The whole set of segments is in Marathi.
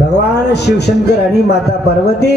भगवान शिवशंकर आणि माता पार्वती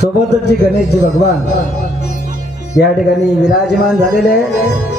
सोबतच गणेशजी भगवान या ठिकाणी विराजमान झालेले आहे।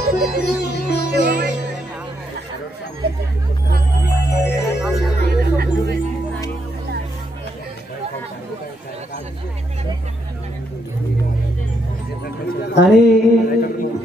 आणि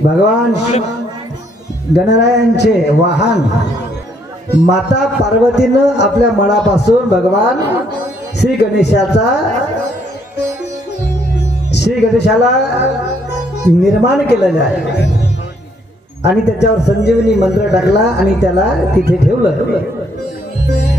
भगवान गणरायांचे वाहन माता पार्वतीनं आपल्या मळापासून भगवान श्री गणेशाला निर्माण केलेलं आहे आणि त्याच्यावर संजीवनी मंत्र टाकला आणि त्याला तिथे ठेवलं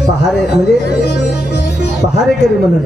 पहारे म्हणजे पहारेकरी म्हणून।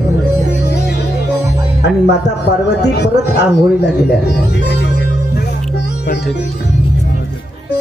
आणि माता पार्वती परत आंघोळीला गेल्या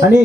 आणि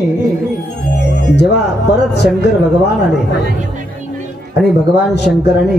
जेव्हा परत शंकर भगवान आले आणि भगवान शंकराने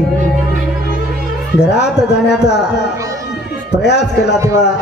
घरात जाण्याचा प्रयास केला तेव्हा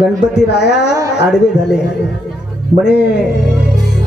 गणपती राया आडवे झाले म्हणे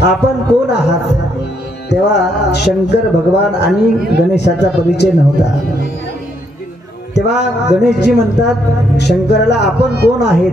आपण कोण आहात। तेव्हा शंकर भगवान आणि गणेशाचा परिचय नव्हता। तेव्हा गणेशजी म्हणतात शंकराला आपण कोण आहेत।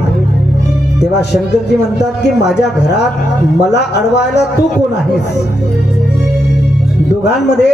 तेव्हा शंकरजी म्हणतात की माझ्या घरात मला अडवायला तू कोण आहेस। दोघांमध्ये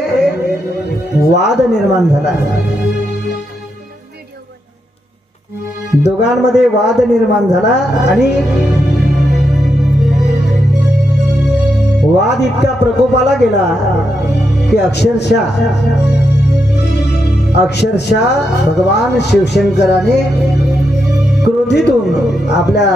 वाद निर्माण झाला। दोघांमध्ये वाद निर्माण झाला आणि वाद इतका प्रकोपाला गेला की अक्षरशः भगवान शिवशंकराने क्रोधितून आपल्या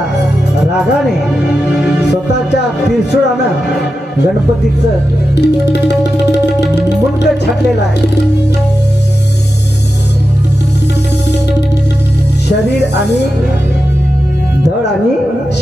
रागाने स्वतःच्या त्रिशूळानं गणपतीचं मुंडक छाटलेलं आहे। शरीर आणि धड आणि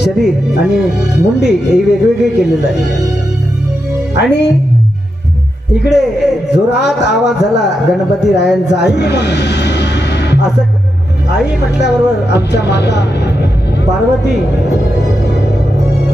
शरीर आणि मुंडी हे वेगवेगळे केलेलं आहे। आणि इकडे जोरात आवाज झाला गणपती रायांचा आई म्हणून। असं आई म्हटल्याबरोबर आमच्या माता पार्वती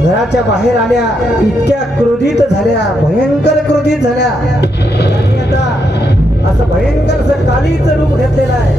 घराच्या बाहेर आल्या, इतक्या क्रोधित झाल्या, भयंकर क्रोधित झाल्या। आणि आता असं भयंकर असं कालीचं रूप घेतलेलं आहे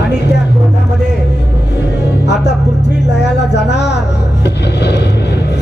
आणि त्या क्रोधामध्ये आता पृथ्वी लयाला जाणार,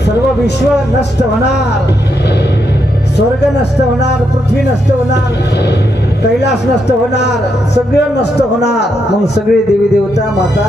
सर्व विश्व नष्ट होणार, स्वर्ग नष्ट होणार, पृथ्वी नष्ट होणार, कैलास नष्ट होणार, सगळं नष्ट होणार। मग सगळे देवी देवता माता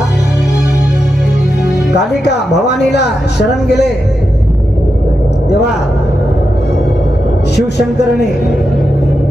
कालिका भवानीला शरण गेले। तेव्हा शिवशंकराने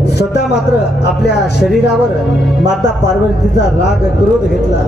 स्वतः मात्र आपल्या शरीरावर माता पार्वतीचा राग क्रोध घेतला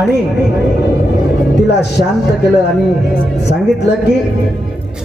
आणि तिला शांत केलं आणि सांगितलं की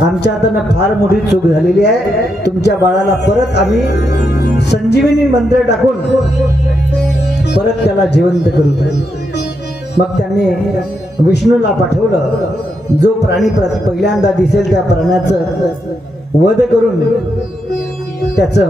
आमच्या हातानं फार मोठी चूक झालेली आहे, तुमच्या बाळाला परत आम्ही संजीवनी मंत्र टाकून परत त्याला जिवंत करू। मग त्यांनी विष्णूला पाठवलं, जो प्राणी पहिल्यांदा दिसेल त्या प्राण्याचं वध करून त्याचं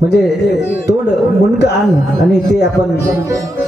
म्हणजे तोंड मुंडक आण आणि ते आपण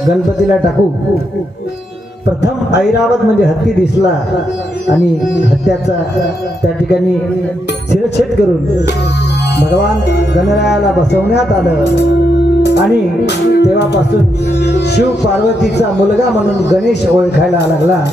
गणपतीला टाकू। प्रथम ऐरावत म्हणजे हत्ती दिसला आणि हत्याचा त्या ठिकाणी शिरच्छेद करून भगवान गणरायाला बसवण्यात आलं आणि तेव्हापासून शिव पार्वतीचा मुलगा म्हणून गणेश ओळखायला लागला।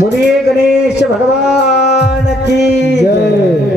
बोलिये गणेश भगवान की जय।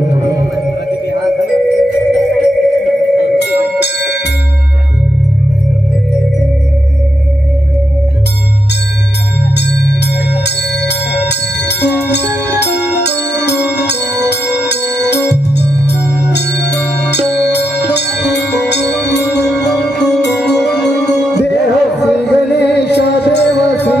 देव श्री गणेश देव श्री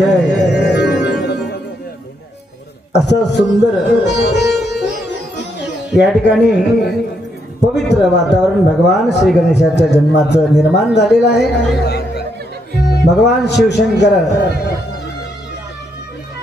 जय असं सुंदर या ठिकाणी पवित्र वातावरण भगवान श्री गणेशाच्या जन्माचं निर्माण झालेलं आहे। भगवान शिवशंकर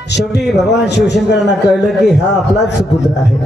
शेवटी भगवान शिवशंकरांना कळलं की हा आपलाच सुपुत्र आहे।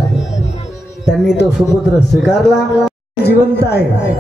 त्यांनी तो सुपुत्र स्वीकारला, जिवंत आहे,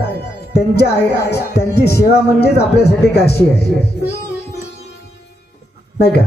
त्यांची सेवा म्हणजेच आपल्यासाठी काशी आहे, नाही का?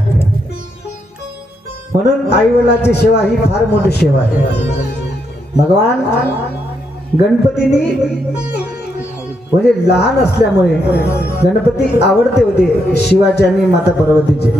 म्हणून आई वडिलांची सेवा ही फार मोठी सेवा आहे। भगवान गणपतींनी म्हणजे लहान असल्यामुळे गणपती आवडते होते शिवाचे आणि माता पार्वतीचे।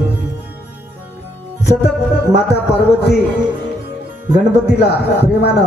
सतत माता पार्वती गणपतीला प्रेमानं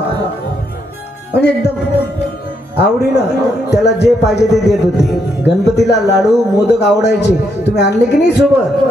म्हणजे एकदम आवडीनं त्याला जे पाहिजे ते देत होती। गणपतीला लाडू मोदक आवडायचे, तुम्ही आणले की नाही सोबत?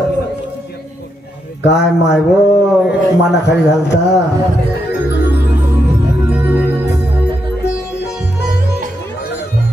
काय माय वो मानाखाली घालता।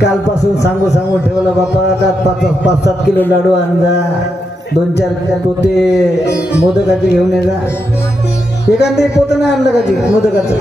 कालपासून सांगू ठेवलं बापा का 5-7 किलो लाडू आणजा, 2-4 पोते मोदकाचे घेऊन ये जा। एखादे पोतं नाही आणलं का जी मोदकाचं?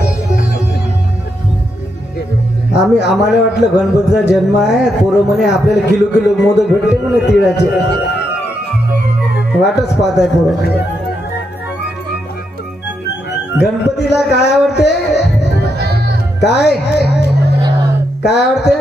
आम्हाला वाटलं गणपतीचा जन्म आहे, पोरं म्हणे आपल्याला किलो मोदक भेटते म्हणे तिळाचे, वाटच पाहत आहे पोरं। गणपतीला काय आवडते? काय आवडते?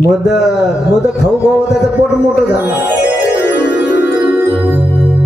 मोदक खाऊ त्याचं पोट मोठं झालं।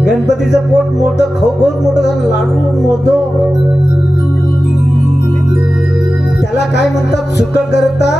गणपतीचं पोट मोठं खाऊ मोठं झालं, लाडू मोदक त्याला काय म्हणतात? सुख करता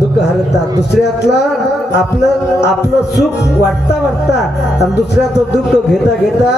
दुःख हरता। दुसऱ्यातला आपलं सुख वाटता आणि दुसऱ्याचं दुःख घेता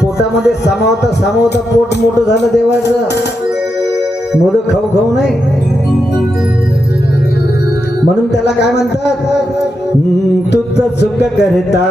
पोटामध्ये सामावता पोट मोठं झालं देवाचं। मोदक खाऊ नाही, म्हणून त्याला काय म्हणतात? तुझं सुख करता।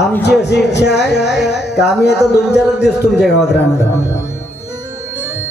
आमची अशी इच्छा आहे की आम्ही आता 2-4 दिवस तुमच्या गावात राहणार।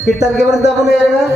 किती तारखेपर्यंत आपण यायला?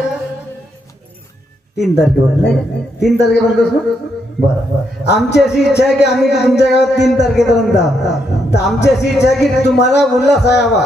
3 तारखेपर्यंत नाही? 3 तारखेपर्यंत बरं। आमची अशी इच्छा आहे की आम्ही तुमच्या गावात 3 तारखेपर्यंत आहोत। तर आमची अशी इच्छा आहे की तुम्हाला उल्हास यावा।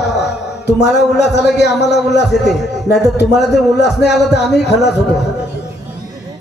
तुम्हाला उल्हास आला की आम्हाला उल्हास येते, नाही तर तुम्हाला जर उल्हास नाही आला तर आम्ही खलास होतो।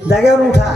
जागेवर उठा,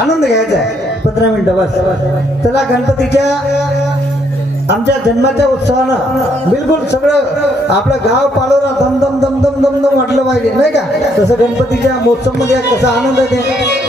आनंद घ्यायचा आहे 15 मिनिटं बस। चला गणपतीच्या आमच्या जन्माच्या उत्सवानं बिलकुल सगळं आपलं गाव पालोरा दमदम दमदम दमदम वाटलं पाहिजे, नाही का? तसं गणपतीच्या महोत्सव मध्ये कसा आनंद आहे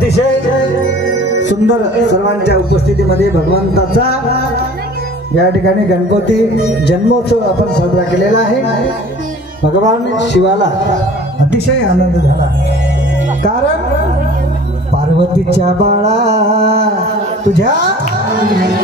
अतिशय सुंदर सर्वांच्या उपस्थितीमध्ये भगवंताचा या ठिकाणी गणपती जन्मोत्सव आपण साजरा केलेला आहे। भगवान शिवाला अतिशय आनंद झाला, कारण पार्वतीच्या बाळा तुझ्या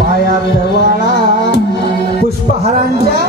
पायात वाळा पुष्पहारांच्या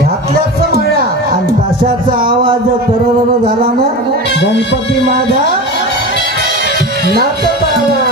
घातल्याच माळ्या आणि ताशाचा आवाज तरर झाला ना, गणपती माझा नाचत आला।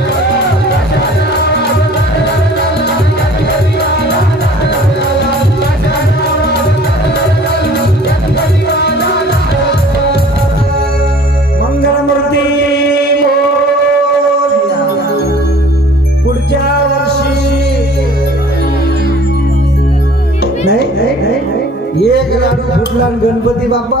गणपती बाप्पा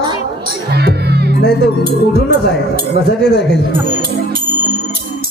नाही तर उठूनच आहे, बसायचे नाही।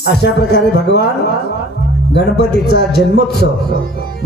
अशा प्रकारे भगवान गणपतीचा जन्मोत्सव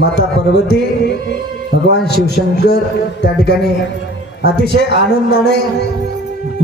माता पार्वती भगवान शिवशंकर त्या ठिकाणी अतिशय आनंदाने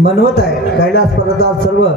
मनवत आहे। कैलास पर्वतावर सर्व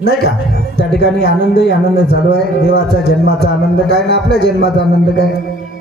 नाही का त्या ठिकाणी आनंदही आनंद चालू आहे। देवाचा जन्माचा आनंद काय ना आपल्या जन्माचा आनंद काय।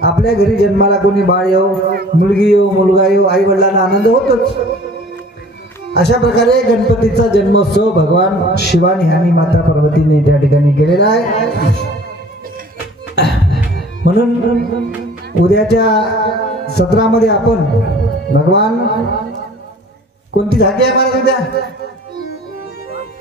आपल्या घरी जन्माला कोणी बाळ येऊ, मुलगी येऊ, मुलगा येऊ, आई वडिलांना आनंद होतोच। अशा प्रकारे गणपतीचा जन्मोत्सव भगवान शिवानी आणि माता पार्वतीने त्या ठिकाणी केलेला आहे। म्हणून उद्याच्या सत्रामध्ये आपण भगवान कोणती धागे आहे महाराज? उद्या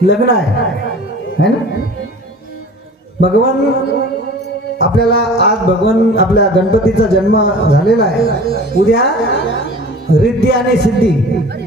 लग्न आहे ना? भगवान आपल्याला आज भगवान आपल्या गणपतीचा जन्म झालेला आहे. उद्या रिद्धी आणि सिद्धी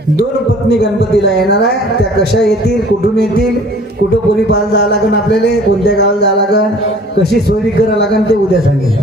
दोन पत्नी गणपतीला येणार आहे. त्या कशा येतील, कुठून येतील, कुठं कोणी पाल जावं लागेल, आपल्याला कोणत्या गावाला जावं लागेल, कशी सोयरी करावं लागेल ते उद्या सांगेल.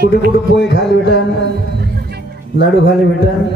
कुठे कुठे पोहे खायला भेटन, लाडू खायला भेटन.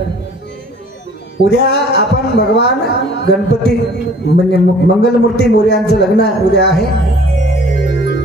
उद्या आपण भगवान गणपती म्हणजे मंगलमूर्ती मोरयांचं लग्न उद्या आहे.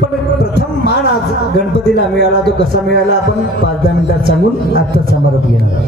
पण प्रथम मान आज गणपतीला मिळाला. तो कसा मिळाला आपण 5-10 मिनिटात सांगून आजचा समारोप घेणार आहोत.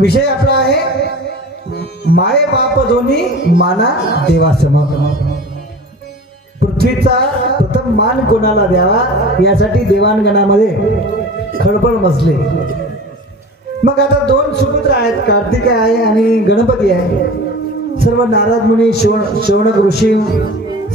विषय आपला आहे माये बाप दोन्ही माना देवासम. पृथ्वीचा प्रथम मान कोणाला द्यावा यासाठी देवांगणामध्ये खळबळ मचले. मग आता 2 सुपुत्र आहेत, कार्तिकेय आहे आणि गणपती आहे. सर्व नारद मुनी, शौनक ऋषी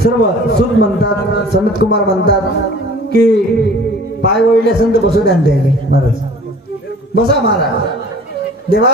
सर्व सुत म्हणतात, सनत कुमार म्हणतात की पाय वळले संत बसू द्या द्यायले. महाराज बसा, महाराज देवा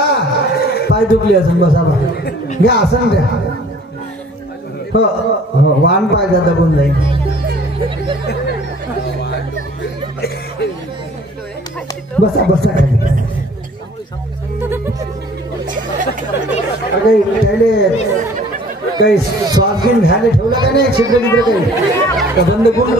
पाय दुखले असून बसा, घ्या आसन द्या. हो हो, वाहन पाय द्या दबून जाईल. बसा बसा खाली. काही श्वास घेऊन घ्यायला ठेवलं का नाही? छिद्र बिद्र काही का बंद गुंड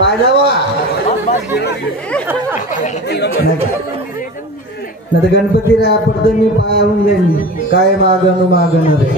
पाय जावा नाही तर गणपती राया पडतं मी पायावून जाईल. काय मागणू मागण रे.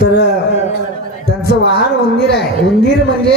तर त्यांचं वाहन उंदीर आहे. उंदीर म्हणजे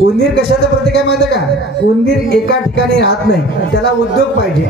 उंदीर कशाचं प्रतीक आहे माहिती का? उंदीर एका ठिकाणी राहत नाही, त्याला उद्योग पाहिजे.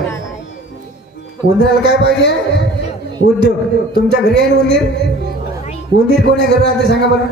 उंदराला काय पाहिजे? उद्योग. तुमच्या घरी आहे ना उंदीर? उंदीर कोण्या घरी राहते सांगा बरं?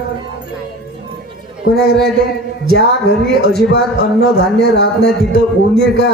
कोण्या घरी राहते? ज्या घरी अजिबात अन्न धान्य राहत नाही तिथं उंदीर का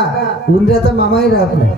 उंदराचा मामाही राहत नाही.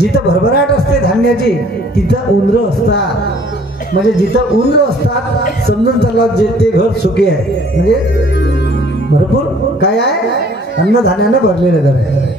जिथं भरभराट असते धान्याची तिथं उंदरं असतात. म्हणजे जिथं उंदर असतात समजून चालला जे ते घर सुखी आहे. म्हणजे भरपूर काय आहे? अन्नधान्यानं भरलेलं घर आहे.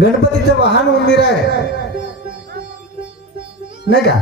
गणपतीचं वाहन उंदीर आहे नाही का?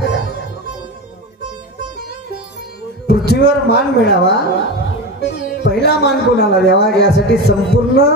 पृथ्वीवर मान मिळावा, पहिला मान कोणाला द्यावा यासाठी संपूर्ण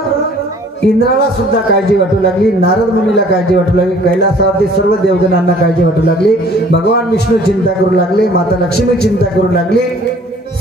इंद्राला सुद्धा काळजी वाटू लागली, नारद मुनीला काळजी वाटू लागली, कैलासावरती सर्व देवगणांना काळजी वाटू लागली, भगवान विष्णू चिंता करू लागले, माता लक्ष्मी चिंता करू लागली.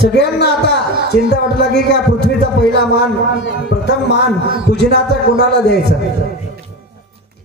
सगळ्यांना आता चिंता वाटू लागली की पृथ्वीचा पहिला मान, प्रथम मान पूजनाचा कोणाला द्यायचा.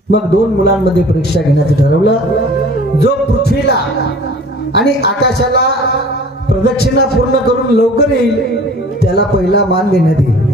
मग 2 मुलांमध्ये परीक्षा घेण्याचं ठरवलं. जो पृथ्वीला आणि आकाशाला प्रदक्षिणा पूर्ण करून लवकर येईल त्याला पहिला मान देण्यात येईल.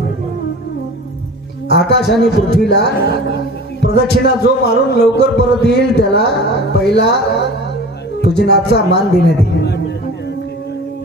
आकाश आणि पृथ्वीला प्रदक्षिणा जो मारून लवकर परत येईल त्याला पहिला पूजनाचा मान देण्यात येईल.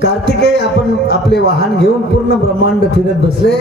कार्तिकेय आपण आपले वाहन घेऊन पूर्ण ब्रह्मांड फिरत बसले,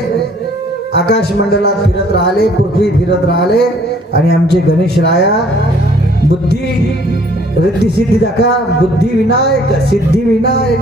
आकाश मंडलात फिरत राहिले, पृथ्वी फिरत राहिले आणि आमचे गणेश राया बुद्धी रिद्धी सिद्धी दाखा, बुद्धी विनायक सिद्धी विनायक,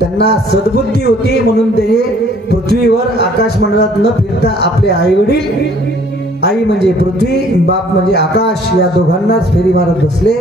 त्यांना सद्बुद्धी होती म्हणून ते पृथ्वीवर आकाश मंडलात न फिरता आपले आई वडील, आई म्हणजे पृथ्वी, बाप म्हणजे आकाश, या दोघांनाच फेरी मारत बसले.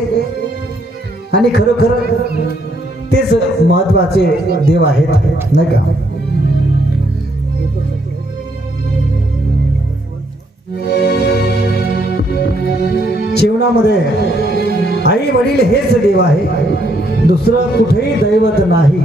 आणि खरोखर तेच महत्वाचे देव आहेत नाही का? जीवनामध्ये आई वडील हेच देव आहे, दुसरं कुठेही दैवत नाही.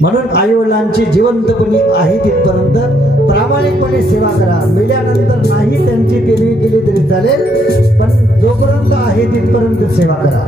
म्हणून आई वडिलांची जिवंतपणी आहे तिथपर्यंत प्रामाणिकपणे सेवा करा. मेल्यानंतर नाही त्यांची केली तरी चालेल, पण जोपर्यंत आहे तिथपर्यंत सेवा करा.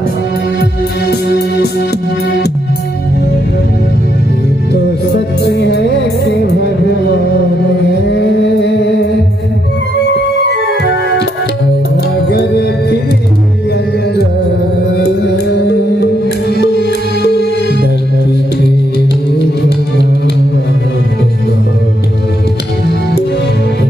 तो सच है कि भगवान है, अगर फिर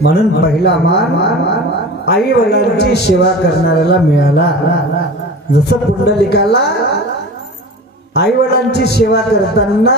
म्हणून पहिला मान आई वडिलांची सेवा करणाऱ्याला मिळाला। जसं पुंडलिकाला आई वडिलांची सेवा करताना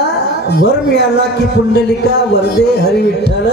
वर मिळाला की पुंडलिका वरदे हरी विठ्ठल,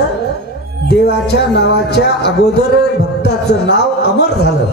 देवाच्या नावाच्या अगोदर भक्ताचं नाव अमर झालं।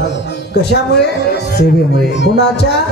कशामुळे? सेवेमुळे। कुणाच्या?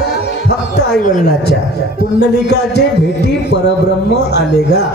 फक्त आई वडिलांच्या। पुंडलिकाचे भेटी परब्रह्म आले गा।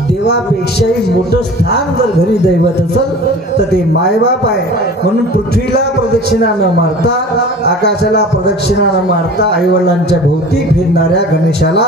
देवापेक्षाही मोठं स्थान जर घरी दैवत असेल तर ते मायबाप आहे। म्हणून पृथ्वीला प्रदक्षिणा न मारता, आकाशाला प्रदक्षिणा न मारता आई वडिलांच्या भोवती फिरणाऱ्या गणेशाला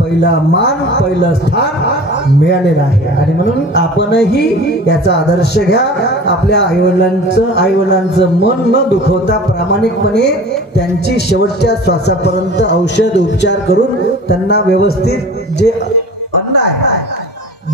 पहिला मान, पहिलं स्थान मिळालेलं आहे। आणि म्हणून आपणही याचा आदर्श घ्या। आपल्या आई वडिलांचं मन न दुखवता प्रामाणिकपणे त्यांची शेवटच्या श्वासापर्यंत औषध उपचार करून त्यांना व्यवस्थित जे अन्न आहे,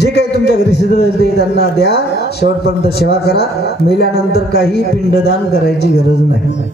जे काही तुमच्या घरी सिद्ध ते त्यांना द्या। शेवटपर्यंत सेवा करा। मेल्यानंतर काही पिंडदान करायची गरज नाही।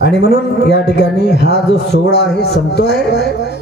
आणि म्हणून या ठिकाणी हा जो सोहळा आहे संपतोय।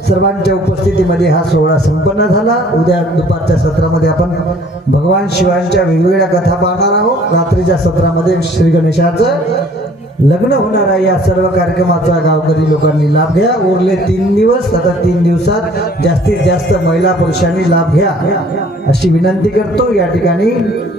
सर्वांच्या उपस्थितीमध्ये हा सोहळा संपन्न झाला। उद्या दुपारच्या सत्रामध्ये आपण भगवान शिवांच्या वेगवेगळ्या कथा पाहणार आहोत। रात्रीच्या सत्रामध्ये श्री गणेशाचं लग्न होणार आहे। या सर्व कार्यक्रमाचा गावकरी लोकांनी लाभ घ्या। उरले 3 दिवस, आता 3 दिवसात जास्तीत जास्त महिला पुरुषांनी लाभ घ्या अशी विनंती करतो या ठिकाणी।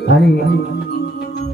आणि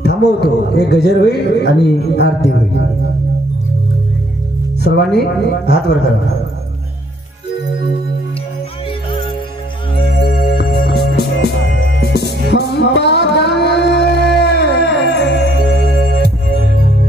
थांबवतो। एक गजर होईल आणि आरती होईल। सर्वांनी हात वर करा।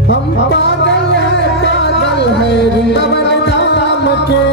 हम पागल है वृंदावन धाम के।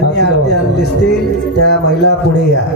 ज्यांनी आरती आणली असतील त्या महिला पुढे या.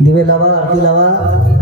दिवे लावा, आरती लावा.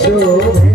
Show.